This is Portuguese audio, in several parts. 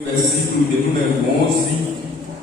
O versículo de número 11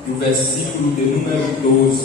e o versículo de número 12.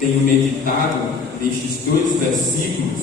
Tenho meditado nestes dois versículos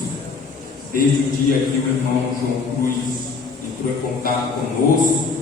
desde o dia que o irmão João Cruz entrou em contato conosco.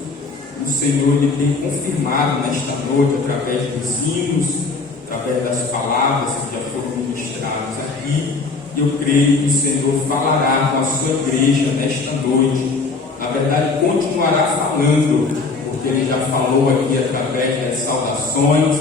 O Senhor me tem confirmado nesta noite, através dos hinos, através das palavras que já foram ministradas aqui. Eu creio que o Senhor falará com a sua igreja nesta noite. Na verdade, continuará falando, porque Ele já falou aqui através das saudações,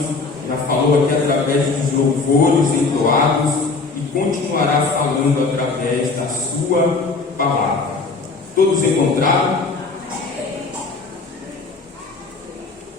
já falou aqui através dos louvores entoados e continuará falando através da sua palavra. Todos encontraram?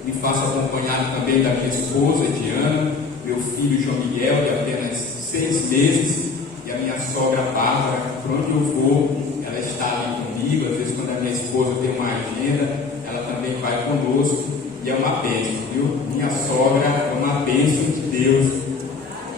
Me faço acompanhado também da minha esposa Diana, meu filho João Miguel, de apenas 6 meses, e a minha sogra Bárbara. Por onde eu vou, ela está ali comigo. Às vezes, quando a minha esposa tem uma agenda, ela também vai conosco, e é uma bênção, viu? Minha sogra é uma bênção de Deus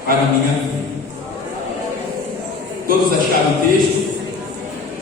para a minha vida. Todos acharam o texto?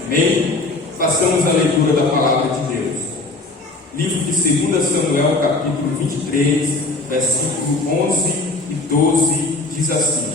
Amém? Façamos a leitura da palavra de Deus. Livro de 2 Samuel, capítulo 23, versículo 11 e 12, diz assim: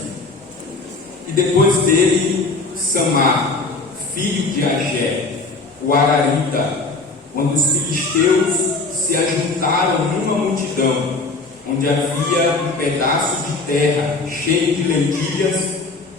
E depois dele, Samar, filho de Agé, o Ararita, quando os filisteus se ajuntaram numa multidão, onde havia um pedaço de terra cheio de lentilhas,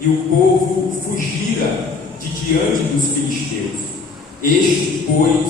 e o povo fugira de diante dos filisteus. Este, pois,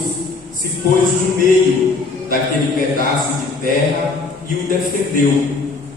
se pôs no meio daquele pedaço de terra e o defendeu,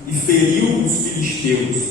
e feriu os filisteus,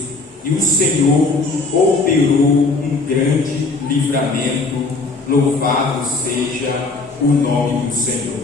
e o Senhor operou um grande livramento. Louvado seja o nome do Senhor.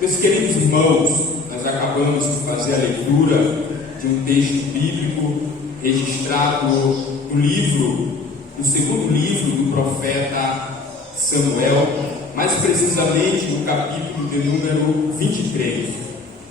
Meus queridos irmãos, nós acabamos de fazer a leitura de um texto bíblico registrado no segundo livro do profeta Samuel, mais precisamente no capítulo de número 23.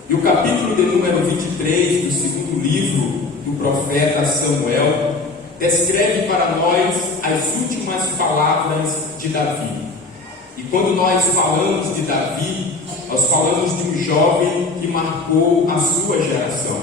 E o capítulo de número 23 do segundo livro do profeta Samuel descreve para nós as últimas palavras de Davi. E quando nós falamos de Davi, nós falamos de um jovem que marcou a sua geração.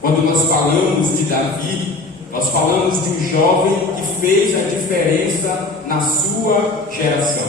Quando nós falamos de Davi, nós falamos de um jovem que fez a diferença na sua geração.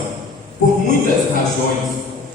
Por muitas razões,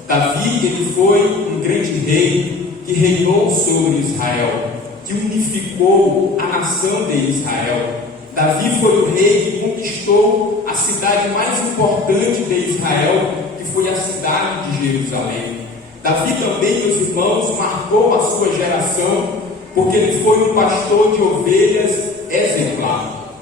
Davi ele foi um grande rei que reinou sobre Israel, que unificou a nação de Israel. Davi foi o rei que conquistou a cidade mais importante de Israel, que foi a cidade de Jerusalém. Davi também, meus irmãos, marcou a sua geração, porque ele foi um pastor de ovelhas exemplar.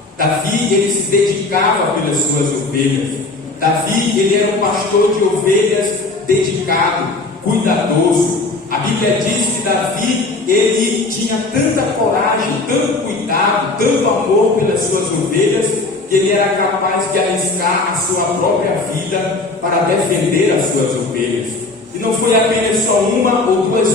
Davi, ele se dedicava pelas suas ovelhas. Davi, ele era um pastor de ovelhas dedicado, cuidadoso. A Bíblia diz que Davi, ele tinha tanta coragem, tanto cuidado, tanto amor pelas suas ovelhas, que ele era capaz de arriscar a sua própria vida para defender as suas ovelhas. E não foi apenas só uma ou duas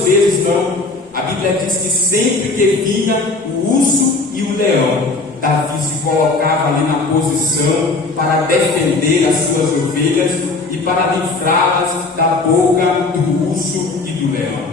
vezes, não. A Bíblia diz que sempre que vinha o urso e o leão, Davi se colocava ali na posição para defender as suas ovelhas e para livrá-las da boca do urso e do leão.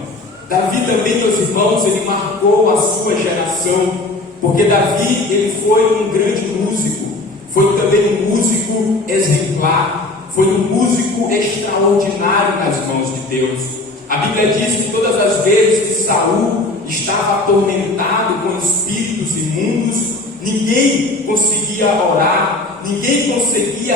Davi também, meus irmãos, ele marcou a sua geração, porque Davi, ele foi um grande músico, foi também um músico exemplar, foi um músico extraordinário nas mãos de Deus. A Bíblia diz que todas as vezes que Saul estava atormentado com espíritos imundos, ninguém conseguia orar, ninguém conseguia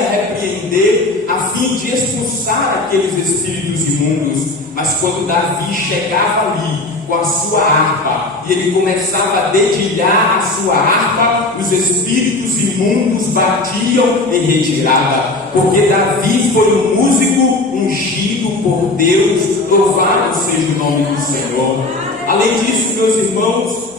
repreender a fim de expulsar aqueles espíritos imundos. Mas quando Davi chegava ali com a sua harpa e ele começava a dedilhar a sua harpa, os espíritos imundos batiam em retirada, porque Davi foi um músico ungido por Deus. Louvado seja o nome do Senhor. Além disso, meus irmãos,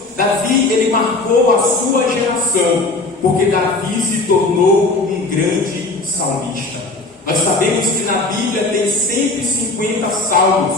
Davi, ele marcou a sua geração, porque Davi se tornou um grande salmista. Nós sabemos que na Bíblia tem 150 salmos,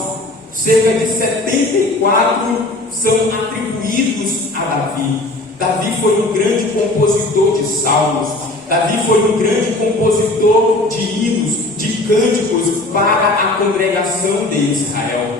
cerca de 74 são atribuídos a Davi. Davi foi um grande compositor de salmos, Davi foi um grande compositor de hinos, de cânticos para a congregação de Israel.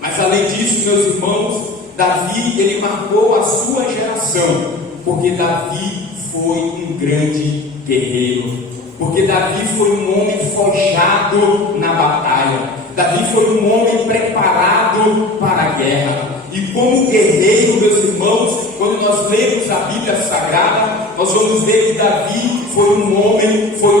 Mas além disso, meus irmãos, Davi, ele marcou a sua geração, porque Davi foi um grande guerreiro, porque Davi foi um homem forjado na batalha, Davi foi um homem preparado para a guerra. E como guerreiro, meus irmãos, quando nós lemos a Bíblia Sagrada, nós vamos ver que Davi foi um homem, foi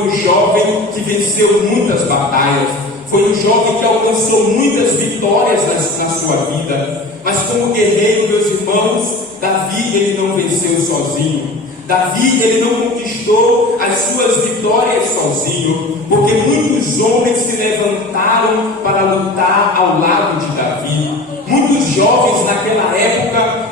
um jovem que venceu muitas batalhas, foi um jovem que alcançou muitas vitórias na sua vida. Mas como guerreiro, meus irmãos, Davi, ele não venceu sozinho. Davi, ele não conquistou as suas vitórias sozinho, porque muitos homens se levantaram para lutar ao lado de Davi. Muitos jovens naquela época,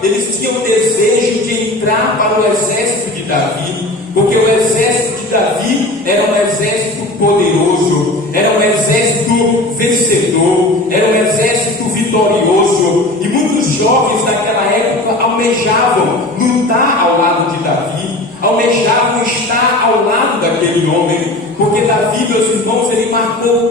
eles tinham desejo de entrar para o exército de Davi, porque o exército de Davi era um exército poderoso, era um exército vencedor, era um exército vitorioso, e muitos jovens naquela época almejavam lutar ao lado de Davi, almejavam estar ao lado daquele homem, porque Davi, meus irmãos, ele marcou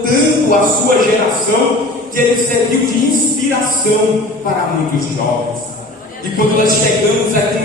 tanto a sua geração, que ele serviu de inspiração para muitos jovens. E quando nós chegamos aqui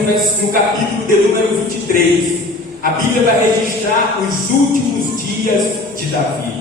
no capítulo de número 23, a Bíblia vai registrar os últimos dias de Davi.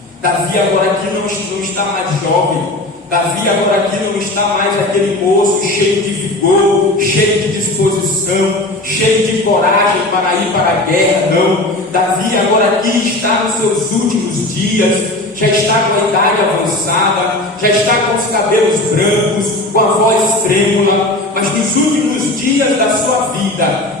Davi agora aqui não está mais jovem. Davi agora aqui não está mais aquele moço cheio de vigor, cheio de disposição, cheio de coragem para ir para a guerra, não. Davi agora aqui está nos seus últimos dias, já está com a idade avançada, já está com os cabelos brancos, com a voz trêmula, mas nos últimos dias da sua vida,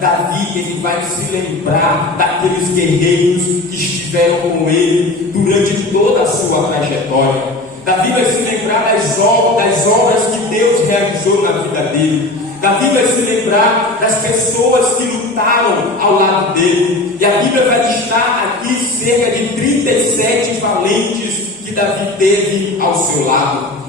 Davi, ele vai se lembrar daqueles guerreiros que estiveram com ele durante toda a sua trajetória. Davi vai se lembrar das obras que Deus realizou na vida dele. Davi vai se lembrar das pessoas que lutaram ao lado dele. E a Bíblia vai listar aqui cerca de 37 valentes que Davi teve ao seu lado.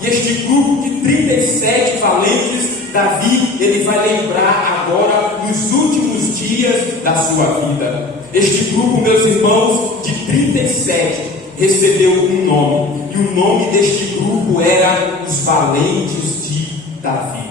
E este grupo de 37 valentes, Davi, ele vai lembrar agora nos últimos dias da sua vida. Este grupo, meus irmãos, de 37 recebeu um nome, e o nome deste grupo era os valentes de Davi.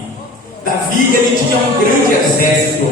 Davi, ele tinha um grande exército.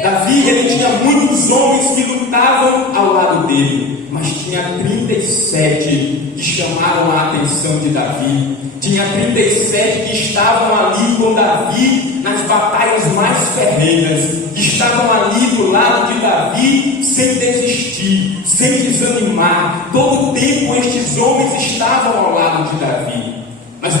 Davi, ele tinha muitos homens que lutavam ao lado dele, mas tinha 37 que chamaram a atenção de Davi. Tinha 37 que estavam ali com Davi nas batalhas mais ferrenhas, que estavam ali do lado de Davi sem desistir, sem desanimar. Todo o tempo estes homens estavam ao lado de Davi. Mas,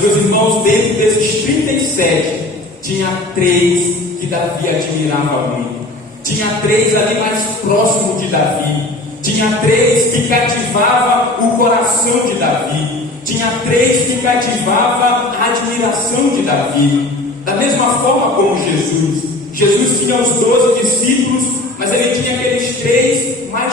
meus irmãos, dentro desses 37, tinha 3 que Davi admirava muito. Tinha 3 ali mais próximo de Davi. Tinha 3 que cativava o coração de Davi. Tinha 3 que cativava a admiração de Davi. Da mesma forma como Jesus. Jesus tinha os 12 discípulos, mas ele tinha aqueles 3 mais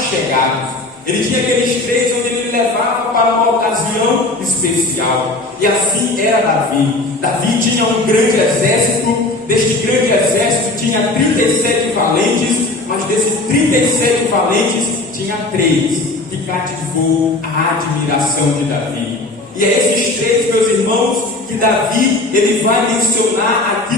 chegados. Ele tinha aqueles 3 onde ele levava para uma ocasião especial. E assim era Davi. Davi tinha um grande exército. Deste grande exército tinha 37 valentes, mas desses 37 valentes tinha 3 que cativou a admiração de Davi. E é esses 3, meus irmãos, que Davi ele vai mencionar aqui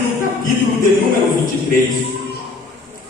no capítulo de número 23.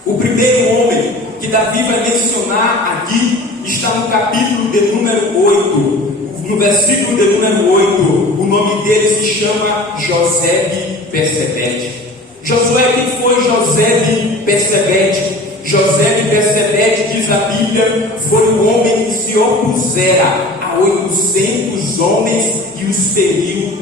O primeiro homem que Davi vai mencionar aqui está no capítulo de número 8. No versículo de número 8, o nome dele se chama Josebe-Bessebete. Josué, quem foi Josebe-Bessebete? Josebe-Bessebete, diz a Bíblia, foi o homem que se opusera a 800 homens e os feriu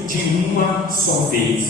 de uma só vez.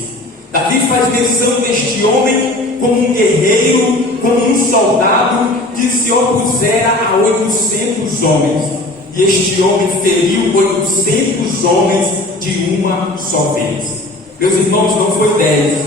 Davi faz menção deste homem como um guerreiro, como um soldado que se opusera a 800 homens. E este homem feriu 800 homens de uma só vez. Meus irmãos, não foi 10,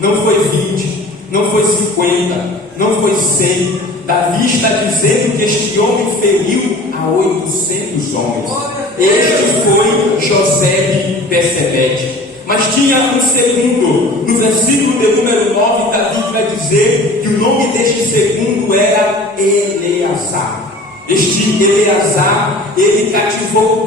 não foi 20, não foi 50, não foi 100. Davi está dizendo que este homem feriu a 800 homens. Este foi Josebe-Bessebete. Mas tinha um segundo. No versículo de número 9, Davi vai dizer que o nome deste segundo era Eleazar. Este Eleazar, ele cativou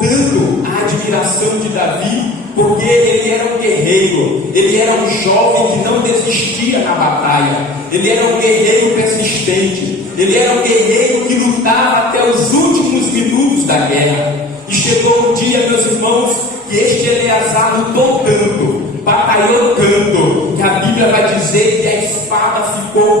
tanto a admiração de Davi, porque ele era um guerreiro, ele era um jovem que não desistia na batalha, ele era um guerreiro persistente, ele era um guerreiro que lutava até os últimos minutos da guerra. E chegou um dia, meus irmãos, que este Eleazar lutou tanto, batalhou tanto, que a Bíblia vai dizer que a espada ficou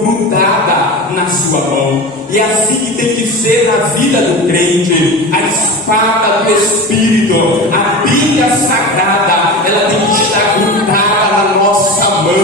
grudada na sua mão. E é assim que tem que ser na vida do crente. A espada do Espírito, a Bíblia Sagrada, ela tem que estar grudada na nossa mão,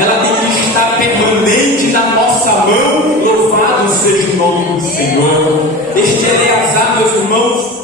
ela tem que estar permanente na nossa mão. Louvado seja o nome do Senhor. Este Eleazar, meus irmãos,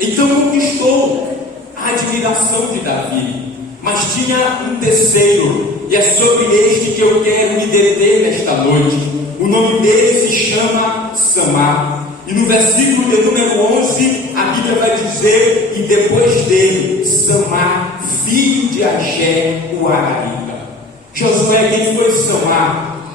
então conquistou a admiração de Davi, mas tinha um terceiro, e é sobre este que eu quero me deter nesta noite. O nome dele se chama Samar, e no versículo de número 11 a Bíblia vai dizer: e depois dele, Samar, filho de Agé, o Ararita. Josué, quem foi Samar?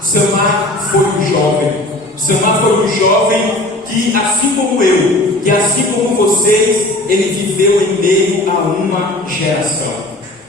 Samar foi um jovem. Samar foi um jovem que, assim como eu, que assim como vocês, ele viveu em meio a uma geração.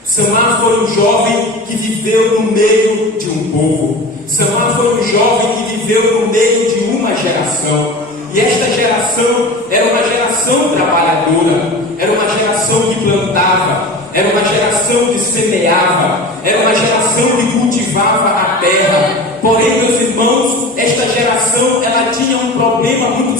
Samar foi um jovem que viveu no meio de um povo. Samar foi um jovem que viveu no meio de uma geração. E esta geração era uma geração trabalhadora, era uma geração que plantava, era uma geração que semeava, era uma geração que cultivava a terra. Porém, meus irmãos, esta geração ela tinha um problema muito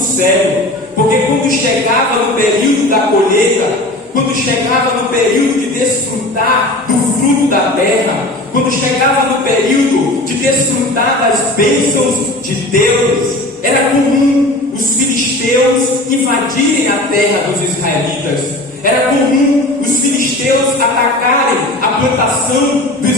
sério, porque quando chegava no período da colheita, quando chegava no período de desfrutar do fruto da terra, quando chegava no período de desfrutar das bênçãos de Deus, era comum os filisteus invadirem a terra dos israelitas. Era comum os filisteus atacarem a plantação dos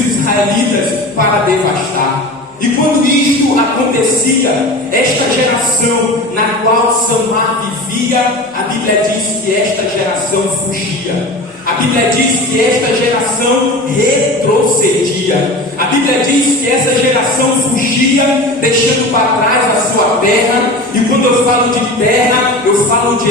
israelitas para devastar. E quando isto acontecia, esta geração na qual Samar vivia, a Bíblia diz que esta geração fugia. A Bíblia diz que esta geração retrocedia. A Bíblia diz que essa geração fugia, deixando para trás a sua terra. E quando eu falo de terra, eu falo de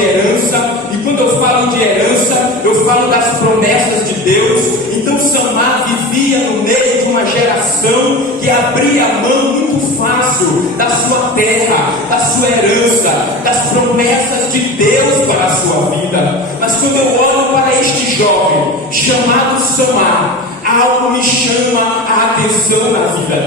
herança. E quando eu falo de herança, eu falo das promessas de Deus. Então Samar vivia no meio de uma geração que abria a mão muito fácil da sua terra, da sua herança, das promessas de Deus para a sua vida. Mas quando eu olho para este jovem chamado Samar, algo me chama a atenção na vida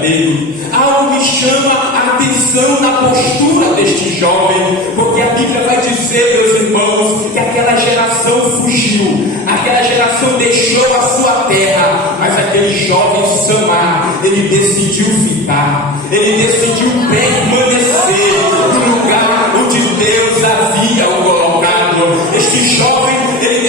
dele, algo me chama a atenção na postura deste jovem, porque a Bíblia vai dizer, meus irmãos, que aquela geração fugiu, aquela geração deixou a sua terra, mas aquele jovem Samar, ele decidiu ficar, ele decidiu permanecer no lugar onde Deus havia o colocado. Este jovem, ele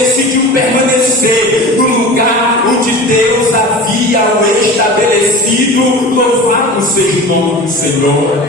decidiu permanecer no lugar onde Deus havia o estabelecido. Louvado seja o nome do Senhor.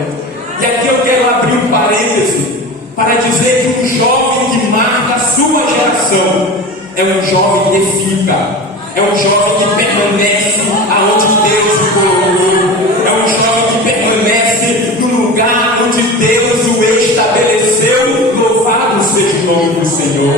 E aqui eu quero abrir um parêntese para dizer que um jovem que marca a sua geração é um jovem que fica, é um jovem que permanece aonde Deus o colocou, é um jovem que permanece no lugar onde Deus o estabeleceu. Louvado seja o nome do Senhor.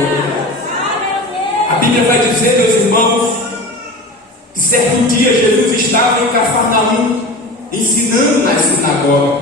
A Bíblia vai dizer, meus irmãos, que certo dia Jesus estava em Cafarnaum ensinando na sinagoga,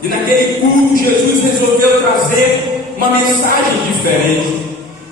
e naquele culto Jesus resolveu trazer uma mensagem diferente.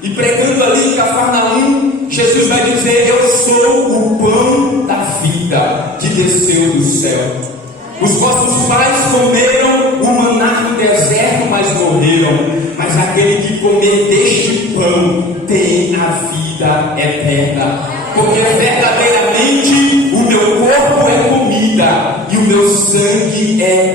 E pregando ali em Cafarnaum, Jesus vai dizer: eu sou o pão da vida que desceu do céu. Os vossos pais comeram o maná no deserto, mas morreram. Mas aquele que comer deste pão tem a vida eterna. Porque verdadeiramente o meu corpo é comida e o meu sangue é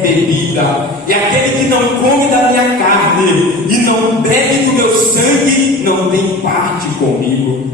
bebida. E aquele que não come da minha carne e não bebe do meu sangue não tem parte comigo.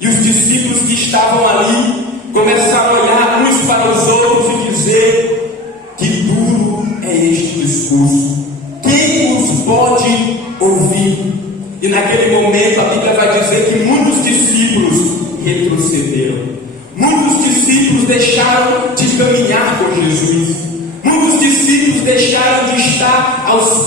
E os discípulos que estavam ali começaram a olhar uns para os outros e dizer: que duro é este discurso, quem os pode ouvir? E naquele momento a Bíblia vai dizer que muitos discípulos retrocederam. Muitos discípulos deixaram de caminhar com Jesus. Muitos discípulos deixaram de estar aos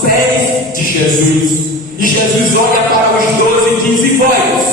pés de Jesus. E Jesus olha para os 12 e diz: e vós,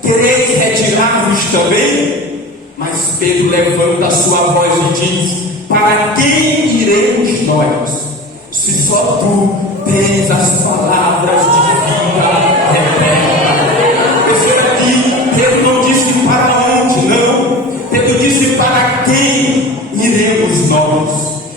quereis podeis retirar-vos também? Mas Pedro levanta a sua voz e diz: para quem iremos nós, se só tu tens as palavras de vida eterna? Perceba que Pedro não disse para onde, não. Pedro disse: para quem iremos nós,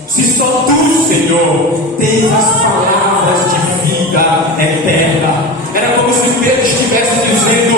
se só tu, Senhor, tens as palavras de vida eterna? Era como se Pedro estivesse dizendo: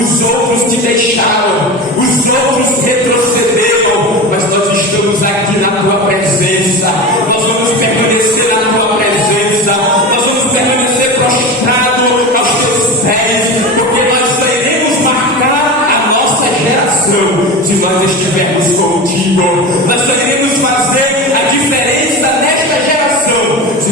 os outros te deixaram, os outros retrocederam, mas nós estamos aqui na tua presença, nós vamos permanecer na tua presença, nós vamos permanecer prostrados aos teus pés, porque nós só iremos marcar a nossa geração se nós estivermos contigo. Nós só iremos fazer a diferença nesta geração se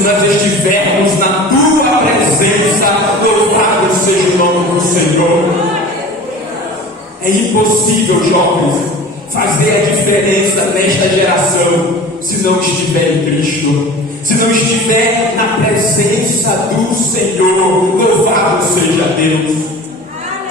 nós estivermos na tua presença. Louvado seja o nome do Senhor. É impossível, jovens, fazer a diferença nesta geração se não estiver em Cristo, se não estiver na presença do Senhor. Louvado seja Deus.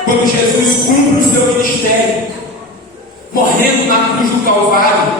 Quando Jesus cumpre o seu ministério, morrendo na cruz do Calvário,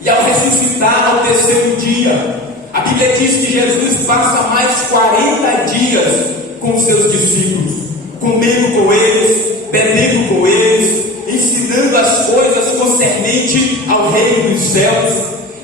e ao ressuscitar ao terceiro dia, a Bíblia diz que Jesus passa mais 40 dias com os seus discípulos, comendo com eles, bebendo com eles, ensinando as coisas concernentes ao reino dos céus.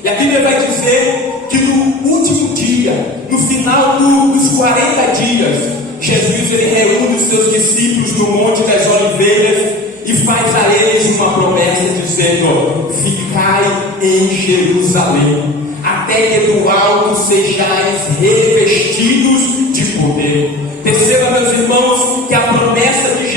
E a Bíblia vai dizer que no último dia, no final dos 40 dias, Jesus ele reúne os seus discípulos no Monte das Oliveiras e faz a eles uma promessa dizendo: ficai em Jerusalém, até que do alto sejais revestidos de poder. Perceba, meus irmãos, que a promessa de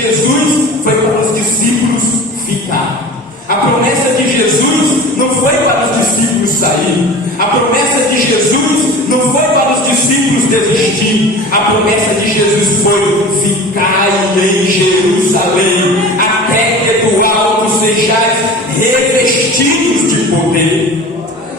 Jesus foi para os discípulos ficar. A promessa de Jesus não foi para os discípulos sair. A promessa de Jesus não foi para os discípulos desistir. A promessa de Jesus foi: ficai em Jerusalém, até que do alto sejais revestidos de poder.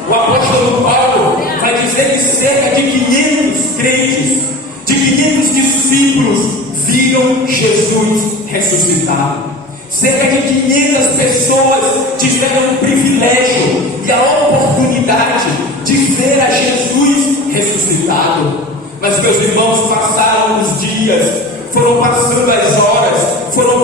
O apóstolo Paulo vai dizer que cerca de 500 crentes, de 500 discípulos viram Jesus ressuscitado. Cerca de 500 pessoas tiveram o privilégio e a oportunidade de ver a Jesus ressuscitado. Mas, meus irmãos, passaram os dias, foram passando as horas, foram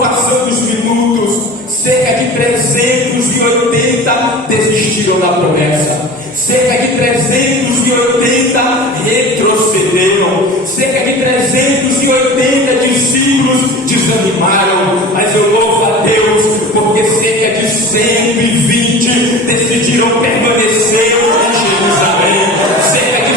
passando os minutos. Cerca de 380 desistiram da promessa. Cerca de 380 retrocederam. Cerca de 380 discípulos desanimaram. Mas eu louvo a Deus, porque cerca de 120 decidiram permanecer em Jerusalém. Cerca de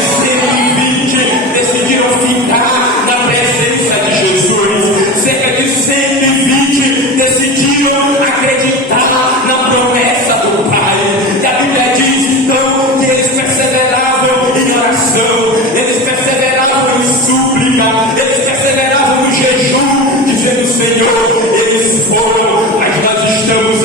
120 decidiram ficar na presença de Jesus. Cerca de 120 decidiram acreditar na promessa do Pai. E a Bíblia diz então que eles perseveravam em oração, eles perseveravam em súplica, eles perseveravam no jejum, dizendo: Senhor, eles foram, mas nós estamos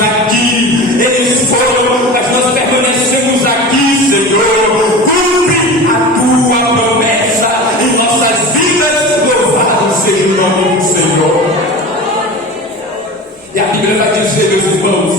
aqui. Eles foram, mas nós permanecemos aqui, Senhor. Cumpre a tua promessa em nossas vidas. Louvado seja o nome do Senhor. E a Bíblia vai dizer, meus irmãos,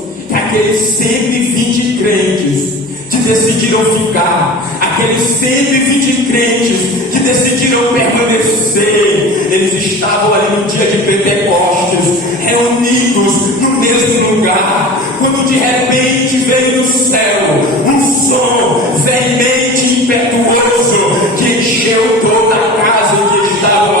que aqueles 120 crentes que decidiram ficar, aqueles 120 crentes que decidiram permanecer, eles estavam ali no dia de Pentecostes, reunidos no mesmo lugar, quando de repente veio do céu um som veemente e impetuoso que encheu toda a casa em que estavam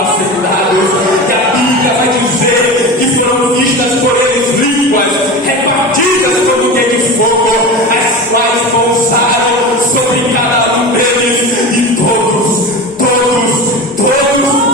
assentados. E a Bíblia vai dizer que foram vistas por eles línguas repartidas como que de fogo, as quais pousaram sobre cada um deles, e todos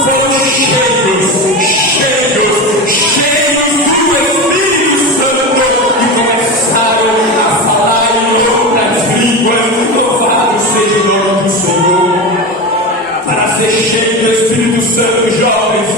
foram cheios do Espírito Santo e começaram a falar em outras línguas. Louvado seja o nome do Senhor. Para ser cheio do Espírito Santo, jovens,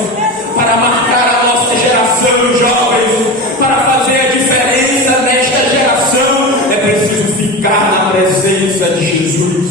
para marcar a nossa geração, jovens, para fazer a diferença nesta geração, é preciso ficar na presença de Jesus.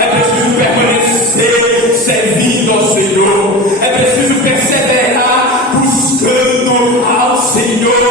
É preciso permanecer servindo ao Senhor. É preciso perseverar buscando ao Senhor.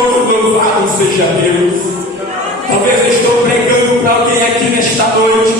nesta noite,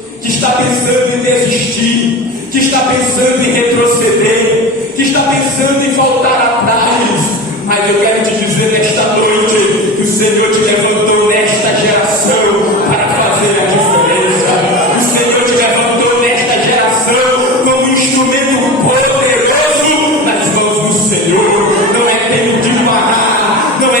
que está pensando em desistir, que está pensando em retroceder, que está pensando em voltar atrás. Mas eu quero te dizer nesta noite que o Senhor te levantou nesta geração para fazer a diferença. O Senhor te levantou nesta geração como um instrumento poderoso nas mãos do Senhor. Não é tempo de parar, não é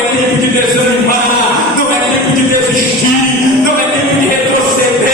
tempo de desanimar, não é tempo de desistir, não é tempo de retroceder,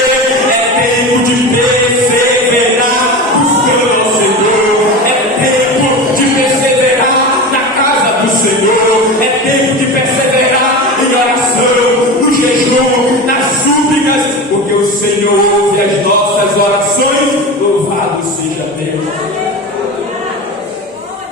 é tempo de perseverar buscando ao Senhor, é tempo de perseverar na casa do Senhor, é tempo de perseverar em oração, no jejum, nas súplicas, porque o Senhor ouve as nossas orações. Louvado seja Deus.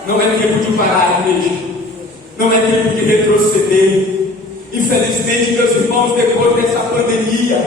Não é tempo de parar, igreja. Não é tempo de retroceder. Infelizmente, meus irmãos, depois dessa pandemia,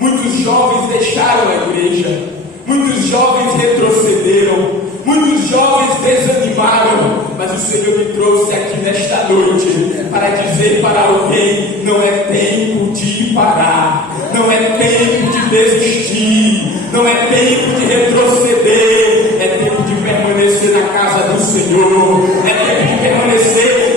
muitos jovens deixaram a igreja, muitos jovens retrocederam, muitos jovens desanimaram, mas o Senhor me trouxe aqui nesta noite para dizer para alguém: não é tempo de parar, não é tempo de desistir, não é tempo de retroceder, é tempo de permanecer na casa do Senhor, é tempo de permanecer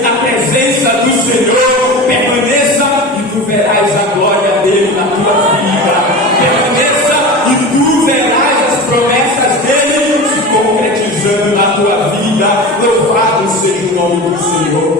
na presença do Senhor. Permaneça e tu verás a glória dele na tua vida. Permaneça e tu verás as promessas dele se concretizando na tua vida. Louvado seja o nome do Senhor.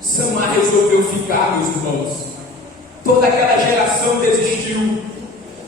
Samar resolveu ficar, meus irmãos. Toda aquela geração desistiu,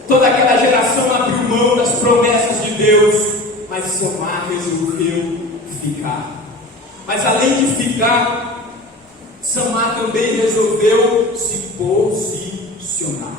toda aquela geração abriu mão das promessas de Deus, mas Samar resolveu ficar. Mas além de ficar, Samar também resolveu se posicionar.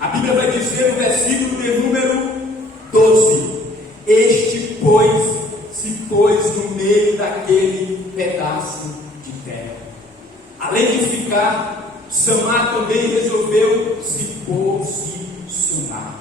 A Bíblia vai dizer no versículo de número 12: este, pois, se pôs no meio daquele pedaço de terra. Além de ficar, Samar também resolveu se posicionar.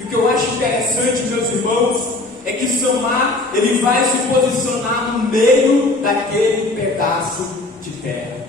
E o que eu acho interessante, meus irmãos, é que Samar, ele vai se posicionar no meio daquele pedaço de terra.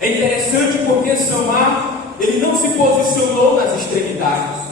É interessante porque Samar, ele não se posicionou nas extremidades.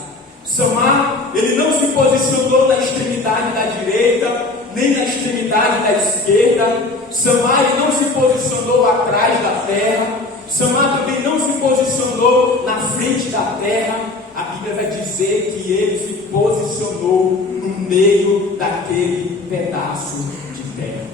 Samar, ele não se posicionou na extremidade da direita, nem na extremidade da esquerda. Samar, ele não se posicionou atrás da terra. Samar também não se posicionou na frente da terra. A Bíblia vai dizer que ele se posicionou no meio daquele pedaço de terra.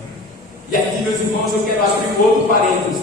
E aqui, meus irmãos, eu quero abrir um outro parênteses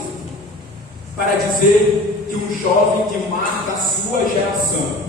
para dizer que um jovem que marca a sua geração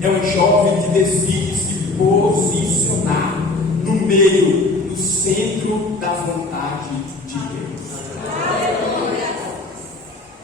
é um jovem que decide se posicionar no meio, no centro da vontade de Deus.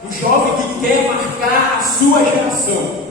Um jovem que quer marcar a sua geração,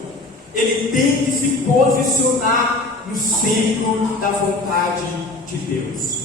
ele tem que se posicionar no centro da vontade de Deus.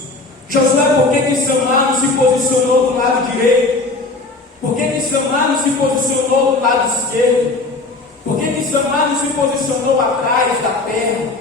Josué, por que Samar não se posicionou do lado direito? Por que Samar não se posicionou do lado esquerdo? Por que Samar não se posicionou atrás da terra?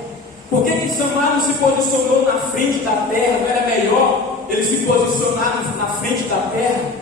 Por que Samar não se posicionou na frente da terra? Não era melhor ele se posicionar na frente da terra?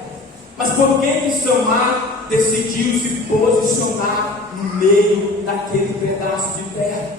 Mas por que Samar decidiu se posicionar no meio daquele pedaço de terra?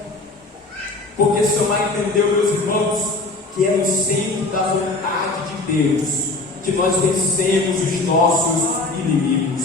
Porque Samar entendeu, meus irmãos, que é no centro da vontade de Deus que nós vencemos os nossos inimigos.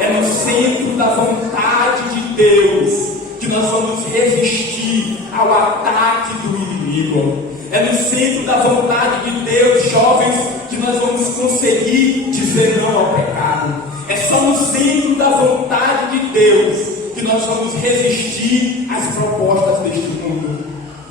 É no centro da vontade de Deus que nós vamos resistir ao ataque do inimigo. É no centro da vontade de Deus, jovens, que nós vamos conseguir dizer não ao pecado. É só no centro da vontade de Deus que nós vamos resistir às propostas deste mundo.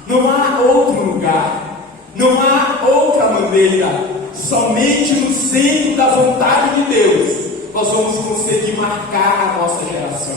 Não há outro lugar, não há outra maneira. Somente no centro da vontade de Deus nós vamos conseguir marcar a nossa geração.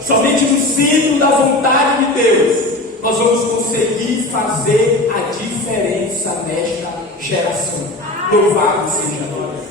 Somente no centro da vontade de Deus nós vamos conseguir fazer a diferença nesta geração. Louvado seja Deus.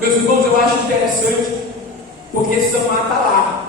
Meus irmãos, eu acho interessante porque Samar está lá.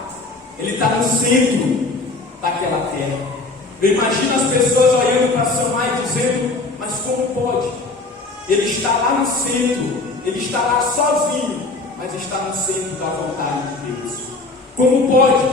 Ele está no centro daquela terra. Eu imagino as pessoas olhando para Samar e dizendo: mas como pode? Ele está lá no centro, ele está lá sozinho, mas está no centro da vontade de Deus. Como pode?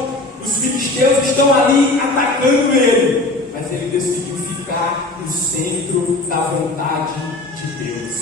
Os filisteus estão ali atacando ele, mas ele decidiu ficar no centro da vontade de Deus.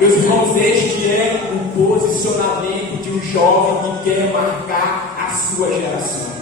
Meus irmãos, este é o posicionamento de um jovem que quer marcar a sua geração.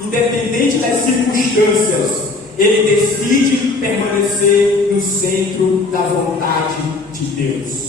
Independente das circunstâncias, ele decide permanecer no centro da vontade de Deus.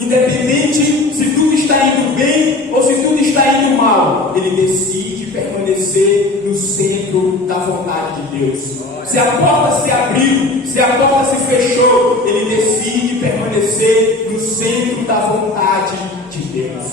Independente se tudo está indo bem ou se tudo está indo mal, ele decide permanecer no centro da vontade de Deus. Se a porta se abriu, se a porta se fechou, ele decide permanecer no centro da vontade de Deus.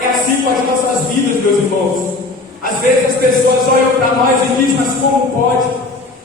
É assim com as nossas vidas, meus irmãos. Às vezes as pessoas olham para nós e dizem, mas como pode?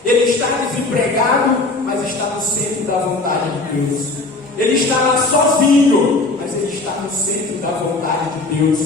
Ele está desempregado, mas está no centro da vontade de Deus. Ele está lá sozinho, mas ele está no centro da vontade de Deus.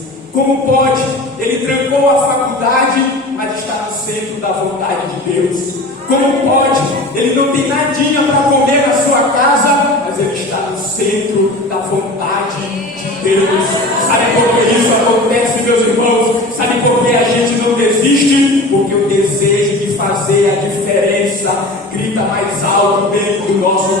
Como pode? Ele trancou a faculdade, mas está no centro da vontade de Deus. Como pode? Ele não tem nadinha para comer na sua casa, mas ele está no centro da vontade de Deus. Sabe por que isso acontece, meus irmãos? Sabe por que a gente não desiste? Porque o desejo de fazer a diferença grita mais alto dentro do nosso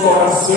coração.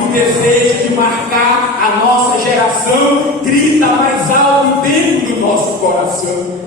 O desejo de marcar a nossa geração grita mais alto dentro do nosso coração.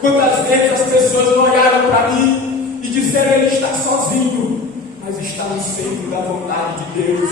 Quantas vezes as pessoas não olharam para mim e disseram, ele está sozinho, mas está no centro da vontade de Deus.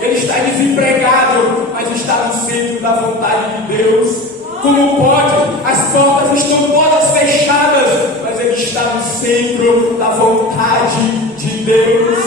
Ele está desempregado, mas está no centro da vontade de Deus. Como pode? As portas estão todas fechadas, mas ele está no centro da vontade de Deus.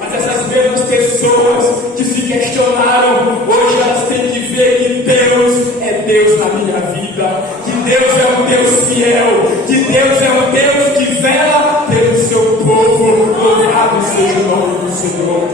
Mas essas mesmas pessoas que se questionaram, hoje elas têm que ver que Deus é Deus na minha vida, que Deus é um Deus fiel, que Deus é um Deus que vela pelo seu povo. Louvado seja o nome do Senhor.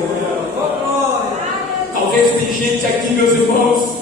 Talvez tem gente aqui, meus irmãos,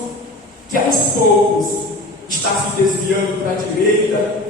que aos poucos está se desviando para a direita,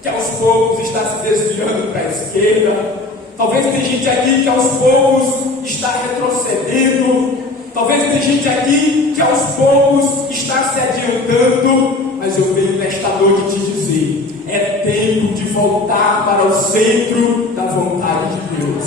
que aos poucos está se desviando para a esquerda. Talvez tem gente aqui que aos poucos está retrocedendo. Talvez tem gente aqui que aos poucos está se adiantando. Mas eu venho nesta noite te dizer, é tempo de voltar para o centro da vontade de Deus.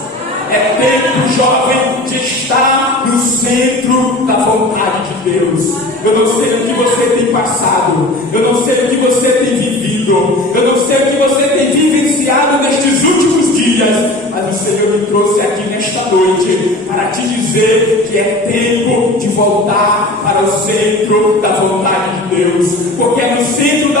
É tempo, jovem, de estar no centro da vontade de Deus. Eu não sei o que você tem passado, eu não sei o que você tem vivido, eu não sei o que você tem vivenciado nestes últimos dias, mas o Senhor me trouxe aqui nesta noite para te dizer que é tempo de voltar para o centro da vontade de Deus, porque é no centro da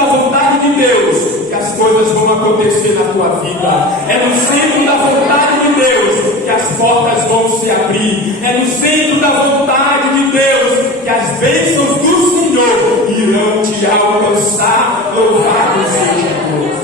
vontade de Deus que as coisas vão acontecer na tua vida. É no centro da vontade de Deus que as portas vão se abrir. É no centro da vontade de Deus que as bênçãos do Senhor irão te alcançar. Louvado seja Deus.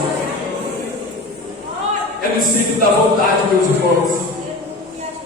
É no centro da vontade, meus irmãos.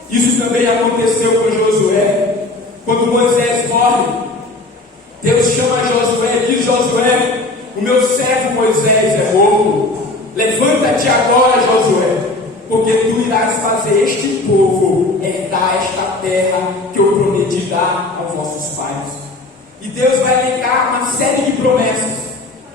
Isso também aconteceu com Josué. Quando Moisés morre, Deus chama Josué e diz, Josué, o meu servo Moisés é morto. Levanta-te agora, Josué, porque tu irás fazer este povo herdar esta terra que eu prometi dar aos vossos pais. E Deus vai elencar uma série de promessas.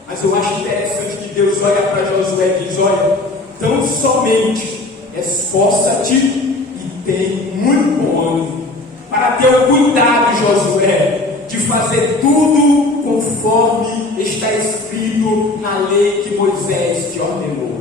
Mas eu acho interessante que Deus olha para Josué e diz, olha, tão somente esforça-te e tem muito bom ânimo, para ter o cuidado, Josué, de fazer tudo conforme está escrito na lei que Moisés te ordenou.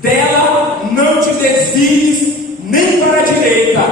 Dela não te desvies nem para a direita,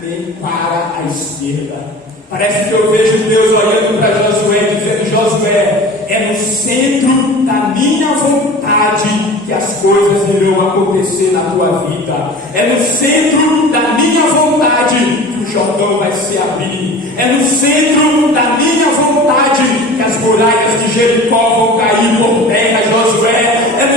nem para a esquerda. Parece que eu vejo Deus olhando para Josué, dizendo, Josué, é no centro da minha vontade que as coisas irão acontecer na tua vida. É no centro da minha vontade que o Jordão vai se abrir. É no centro da minha vontade que as muralhas de Jericó vão cair por terra, Josué. É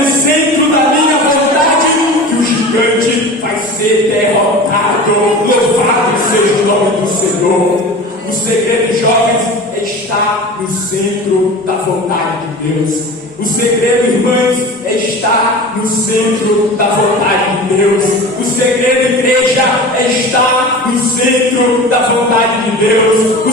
no centro da minha vontade que o gigante vai ser derrotado. Louvado seja o nome do Senhor. O segredo, jovens, está no centro da vontade de Deus. O segredo, irmãs, está no centro da vontade de Deus. O segredo, igreja, está no centro da vontade de Deus. O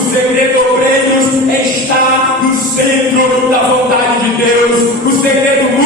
segredo, obreiros, está no centro da vontade de Deus. O segredo,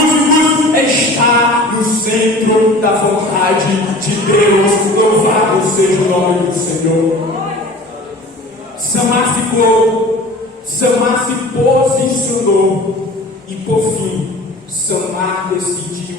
centro da vontade de Deus. Louvado seja o nome do Senhor. Samar se posicionou e por fim, Samar decidiu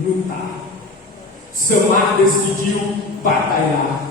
lutar. Samar decidiu batalhar.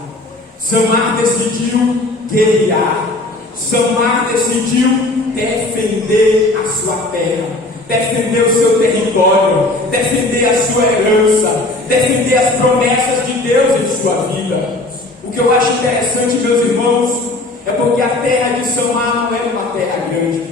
Samar decidiu guerrear. Samar decidiu defender a sua terra, defender o seu território, defender a sua herança, defender as promessas de Deus em sua vida. O que eu acho interessante, meus irmãos, é porque a terra de Samar não era uma terra grande.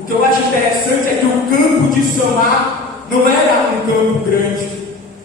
O que eu acho interessante é que o campo de Samar não era um campo grande,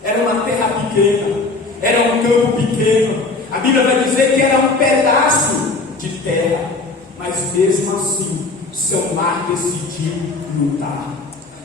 era uma terra pequena, era um campo pequeno. A Bíblia vai dizer que era um pedaço de terra, mas mesmo assim, Samar decidiu lutar.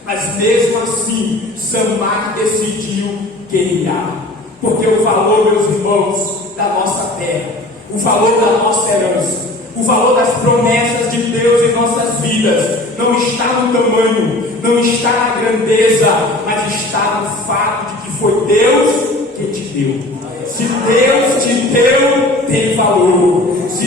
Mas mesmo assim, Samar decidiu guerrear. Porque o valor, meus irmãos, da nossa terra, o valor da nossa herança, o valor das promessas de Deus em nossas vidas não está no tamanho, não está na grandeza, mas está no fato de que foi Deus que te deu. Se Deus te deu, tem valor. Se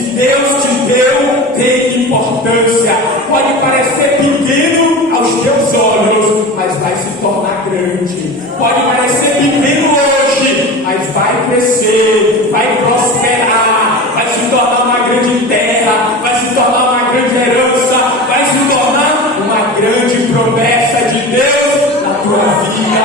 Deus te deu, tem importância. Pode parecer pequeno aos teus olhos, mas vai se tornar grande. Pode parecer pequeno hoje, mas vai crescer, vai prosperar, vai se tornar uma grande terra, vai se tornar uma grande herança, vai se tornar uma grande promessa de Deus na tua vida.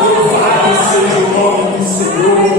Louvado seja o nome do Senhor.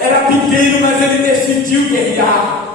Era pequeno, mas ele decidiu guerrear.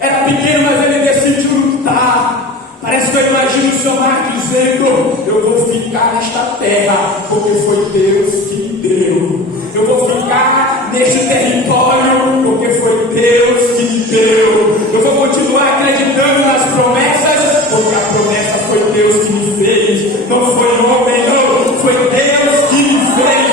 Era pequeno, mas ele decidiu lutar. Parece que eu imagino o Samar dizendo: eu vou ficar nesta terra, porque foi Deus que me deu. Eu vou ficar neste território, porque foi Deus que me deu. Eu vou continuar acreditando nas promessas, porque a promessa foi Deus que me fez. Não foi homem, não. Foi Deus que me fez.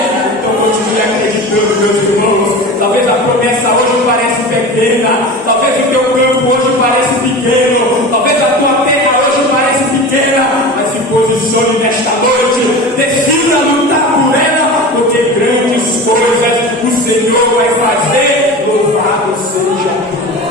Então continue acreditando, meus irmãos. Talvez a promessa hoje pareça pequena, talvez o teu campo hoje pareça pequeno, talvez a tua terra hoje pareça pequena, mas se posicione nesta noite, decida lutar por ela, porque grandes coisas o Senhor vai fazer. Louvado seja Deus.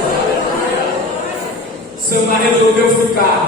Samar resolveu ficar,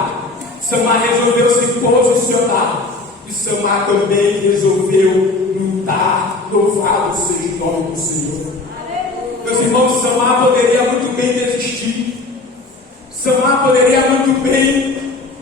Samar resolveu se posicionar, e Samar também resolveu lutar. Louvado seja o nome do Senhor. Meus irmãos, Samar poderia muito bem desistir. Samar poderia muito bem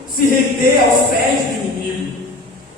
se render aos pés do inimigo.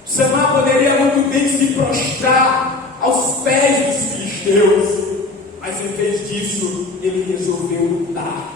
Samar poderia muito bem se prostrar aos pés dos filisteus. Mas em vez disso, ele resolveu lutar.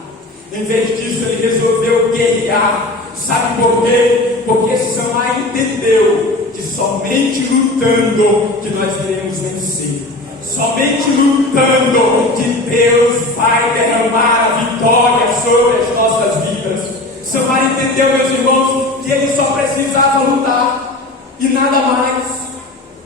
Em vez disso, ele resolveu guerrear. Sabe por quê? Porque Samar entendeu que somente lutando que nós iremos vencer. Somente lutando que Deus vai derramar a vitória sobre as nossas vidas. Samar entendeu, meus irmãos, que ele só precisava lutar e nada mais.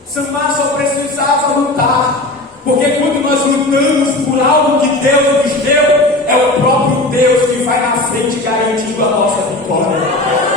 Samar só precisava lutar, porque quando nós lutamos por algo que Deus nos deu, é o próprio Deus que vai na frente garantindo a nossa vitória.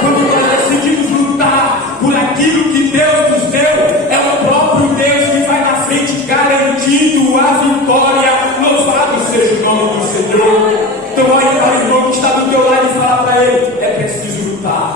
Quando nós decidimos lutar por aquilo que Deus nos deu, é o próprio Deus que vai na frente garantindo a vitória. Louvado seja o nome do Senhor. Então olhe para o irmão que está do teu lado e fala para ele: é preciso lutar,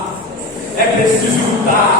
é preciso lutar,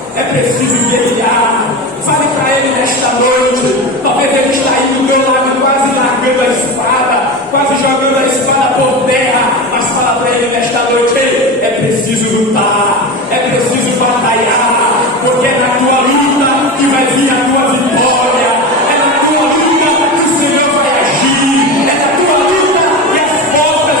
é preciso guerrear. Fale para ele nesta noite. Talvez ele está aí do teu lado quase largando a espada, quase jogando a espada por terra, mas fala para ele nesta noite: é preciso lutar, é preciso batalhar, porque é na tua luta que vai vir a tua vitória, é na tua luta que o Senhor vai agir, é na tua luta que as portas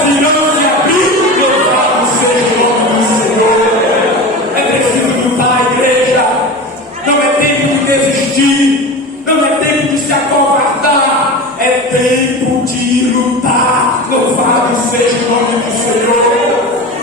irão se abrir. Louvado seja o nome do Senhor. É preciso lutar, igreja. Não é tempo de desistir, não é tempo de se acovardar, é tempo de lutar. Louvado seja o nome do Senhor.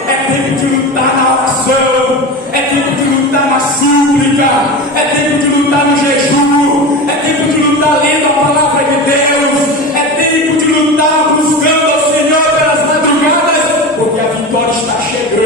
É tempo de lutar na oração, é tempo de lutar na súplica, é tempo de lutar no jejum, é tempo de lutar lendo a palavra de Deus, é tempo de lutar buscando ao Senhor pelas madrugadas, porque a vitória está chegando. E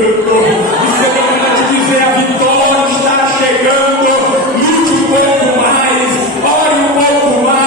o Senhor vai te dizer: a vitória está chegando. Lute um pouco mais, ore um pouco mais.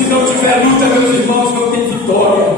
Se não tiver luta, meus irmãos, não tem vitória.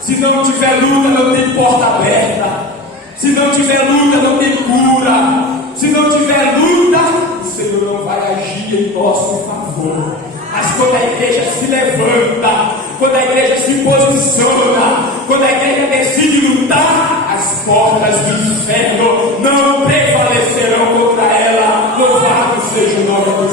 Se não tiver luta, não tem porta aberta. Se não tiver luta, não tem cura. Se não tiver luta, o Senhor não vai agir em nosso favor. Mas quando a igreja se levanta, quando a igreja se posiciona, quando a igreja decide lutar, as portas do inferno não prevalecerão contra ela. Louvado seja o nome do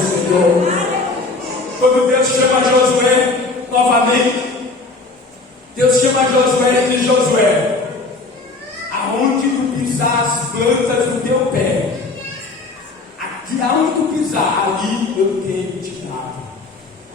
Senhor. Quando Deus chama Josué novamente, Deus chama Josué e diz: Josué, aonde tu pisar as plantas do teu pé, aqui aonde tu pisar, ali eu tenho te dado.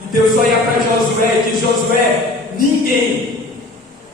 E Deus olha para Josué e diz: Josué, ninguém,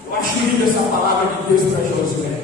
eu acho linda essa palavra de Deus para Josué.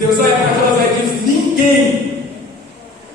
Deus olha para Josué e diz: ninguém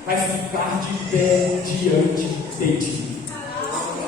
vai ficar de pé diante de ti.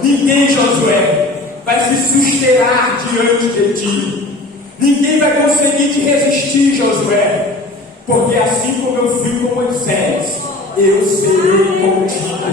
Ninguém, Josué, vai se sustentar diante de ti. Ninguém vai conseguir te resistir, Josué, porque assim como eu fui com Moisés, eu serei contigo.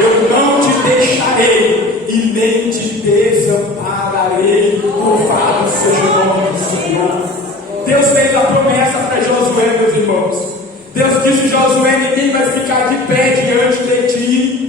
Eu não te deixarei e nem te desampararei. Louvado seja o nome do Senhor. Deus fez a promessa para Josué, meus irmãos. Deus disse: Josué, ninguém vai ficar de pé diante de ti.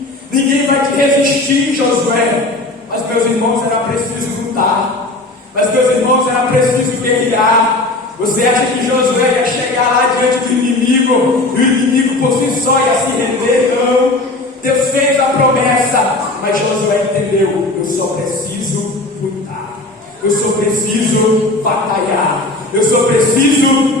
Ninguém vai te resistir, Josué. Mas, meus irmãos, era preciso lutar. Mas, meus irmãos, era preciso guerrear. Você acha que Josué ia chegar lá diante do inimigo e o inimigo por si só ia se render? Não. Deus fez a promessa, mas Josué entendeu: eu só preciso lutar, eu só preciso batalhar, eu só preciso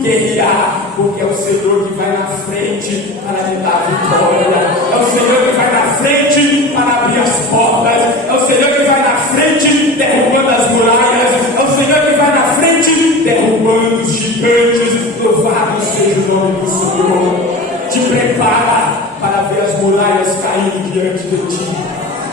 guerrear, porque é o Senhor que vai na frente para me dar vitória, é o Senhor que vai na frente para abrir as portas, é o Senhor que vai na frente derrubando as muralhas, é o Senhor que vai na frente derrubando os gigantes. Louvado seja o nome do Senhor. Te prepara para ver as muralhas caindo diante de ti.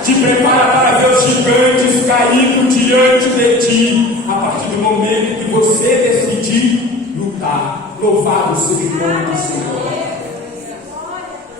Te prepara para ver os gigantes caindo diante de ti, a partir do momento que você decidir lutar. Louvado seja o nome do Senhor.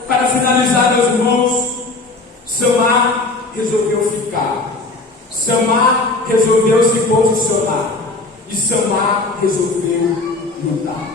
Para finalizar, meus irmãos, Samar resolveu ficar. Samar resolveu se posicionar. E Samar resolveu lutar.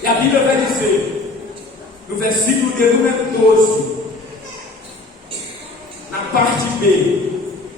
E a Bíblia vai dizer, no versículo de número 12, na parte B: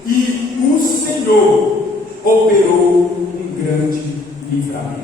e o Senhor operou um grande livramento.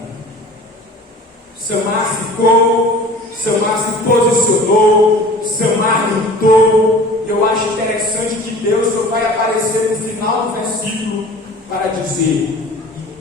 Samar ficou, Samar se posicionou, Samar lutou. Eu acho interessante que Deus só vai aparecer no final do versículo para dizer: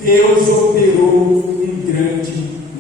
Deus operou um grande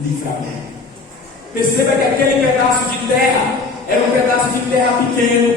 livramento. Perceba que aquele pedaço de terra era um pedaço de terra pequeno,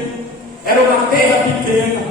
era uma terra pequena,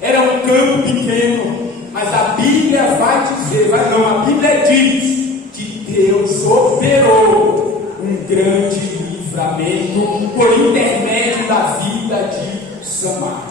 era um campo pequeno, mas a Bíblia vai dizer, a Bíblia diz que Deus operou um grande livramento por intermédio da vida de Samar.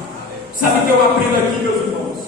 Sabe o que eu aprendo aqui, meus irmãos?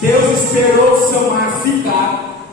Deus esperou Samar ficar,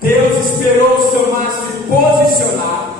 Deus esperou Samar se posicionar,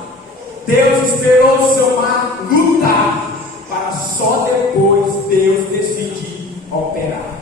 Deus esperou Samar lutar, para só depois Deus decidir operar.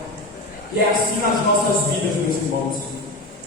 E é assim nas nossas vidas, meus irmãos.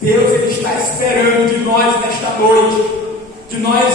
Deus, Ele está esperando de nós nesta noite, que nós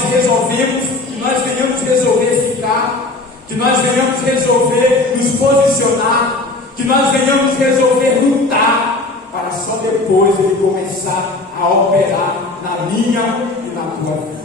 venhamos resolver ficar, que nós venhamos resolver nos posicionar, que nós venhamos resolver lutar, para só depois Ele começar a operar na minha e na tua vida.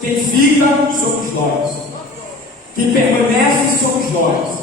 Quem fica, somos nós. Quem permanece, somos nós.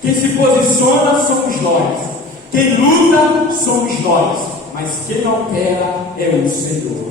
Quem se posiciona, somos nós. Quem luta, somos nós. Mas quem opera é o Senhor.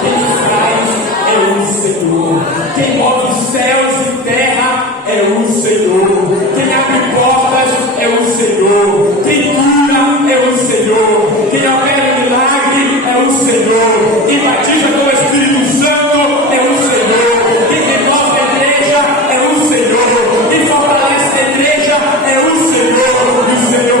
Quem faz é o Senhor. Quem move céus e terra é o Senhor. Quem abre portas é o Senhor. Quem cura é o Senhor. Quem opera milagre é o Senhor. Quem batiza com o Espírito Santo é o Senhor. Quem renova a igreja é o Senhor. Quem fortalece a igreja é o Senhor. E o Senhor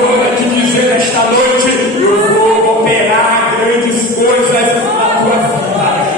manda te dizer nesta noite: eu vou operar grandes coisas na tua vida.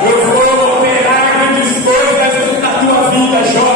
Eu vou operar grandes coisas na tua vida, jovem.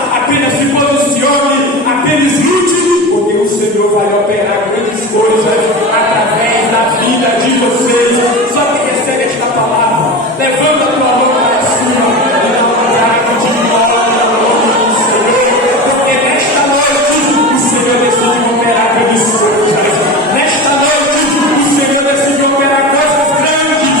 apenas lute, porque o Senhor vai operar grandes coisas através da vida de vocês. Só que recebe esta palavra, levanta a tua mão para cima e dá uma grata de glória ao nome do Senhor, porque nesta noite o Senhor decidiu operar grandes coisas. Nesta noite o Senhor decidiu operar coisas grandes,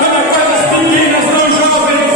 não é coisas pequenas, não jovens,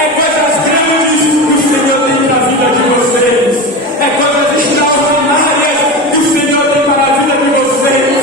é coisas grandes que o Senhor tem para a vida de vocês, é coisas extraordinárias que o Senhor tem para a vida de vocês,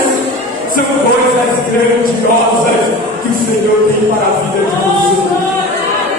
são coisas grandiosas que o Senhor tem para a vida de vocês.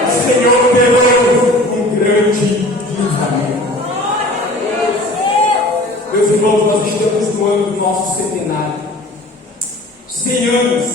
O Senhor deu um grande livramento. Meus irmãos, nós estamos no ano do nosso centenário. 100 anos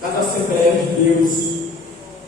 das Assembleias de Deus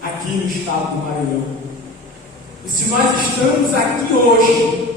aqui no estado do Maranhão. E se nós estamos aqui hoje,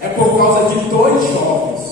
é por causa de dois jovens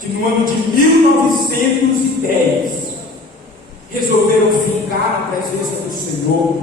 que no ano de 1910 resolveram ficar na presença do Senhor,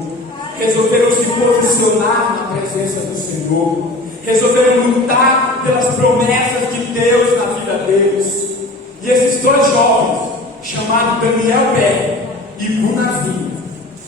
resolveram se posicionar na presença do Senhor, resolveram lutar pelas promessas de Deus na vida deles. E esses dois jovens, chamados Daniel Beck e Gunavinho,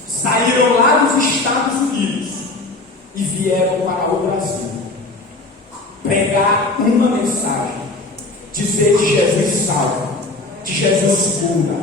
saíram lá dos Estados Unidos e vieram para o Brasil pregar uma mensagem, dizer que Jesus salva, que Jesus cura,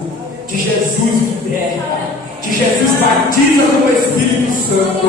que Jesus liberta, que Jesus batiza com o Espírito Santo e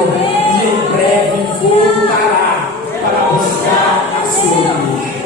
em breve voltará para buscar a sua igreja.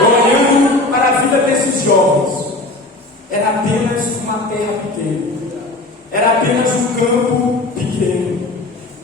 Olhando para a vida desses jovens, era apenas uma terra pequena, era apenas um campo pequeno,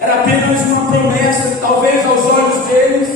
era apenas uma promessa, talvez aos olhos deles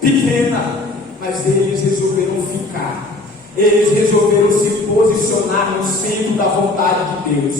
pequena, mas eles resolveram ficar, eles resolveram se posicionar no centro da vontade de Deus,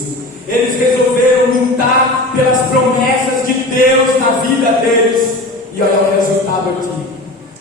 eles resolveram lutar pelas promessas de Deus na vida deles. E olha o resultado aqui,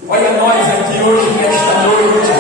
olha nós aqui hoje nesta noite,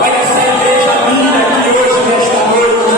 olha essa igreja linda aqui hoje nesta noite,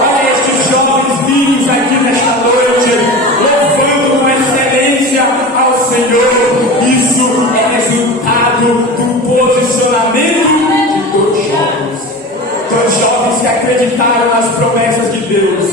olha estes jovens lindos aqui nesta noite, louvando com excelência ao Senhor. Isso é resultado do posicionamento de dois jovens que acreditaram nas promessas de Deus,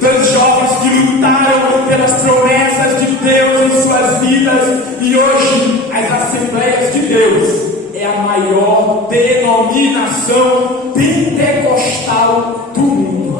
dois jovens que lutaram pelas promessas de Deus em suas vidas. E hoje as Assembleias de Deus é a maior denominação pentecostal do mundo.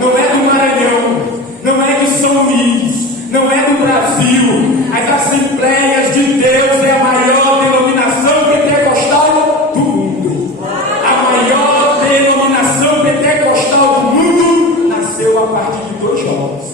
Não é do Maranhão, não é de São Luís, não é do Brasil. As Assembleias de Deus é a maior denominação pentecostal do mundo. A maior denominação pentecostal do mundo nasceu a partir de dois jovens,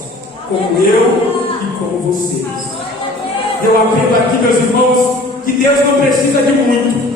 como eu e como vocês. Eu aprendo aqui, meus irmãos, que Deus não precisa de muito,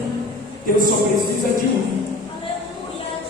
Deus só precisa de um.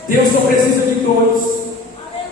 Deus só precisa de dois.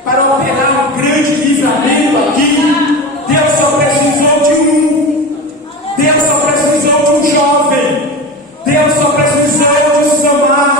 Para operar um grande livramento aqui, Deus só precisou de um. Deus só precisou de um jovem. Deus só precisou de Samar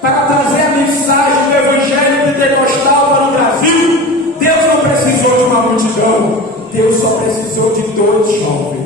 para trazer a mensagem do Evangelho pentecostal para o Brasil. Deus não precisou de uma multidão, Deus só precisou de dois jovens.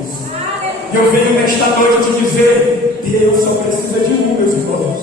Eu venho nesta noite te dizer, Deus só precisa de um, meus irmãos.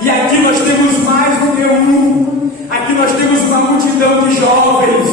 E aqui nós temos mais do que um. Aqui nós temos uma multidão de jovens.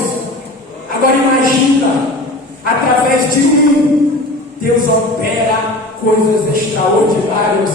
Agora imagina, através de um, Deus opera coisas extraordinárias.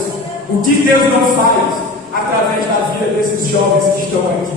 O que Deus não faz através da vida desses jovens que estão aqui?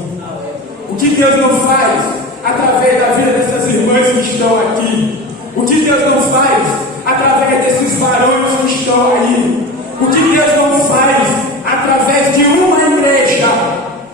O que Deus não faz através da vida dessas irmãs que estão aqui? O que Deus não faz através desses varões que estão aí? O que Deus não faz através de uma igreja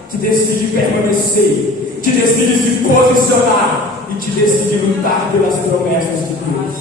que decide permanecer, que decide se posicionar e que decide lutar pelas promessas de Deus?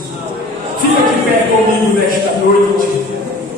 Fica de pé comigo nesta noite.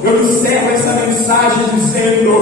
Eu encerro essa mensagem dizendo: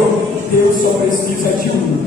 Deus só precisa de um.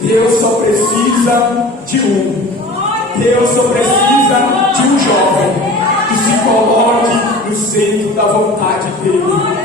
Deus só precisa de um. Deus só precisa de um jovem que se coloque no centro da vontade dele.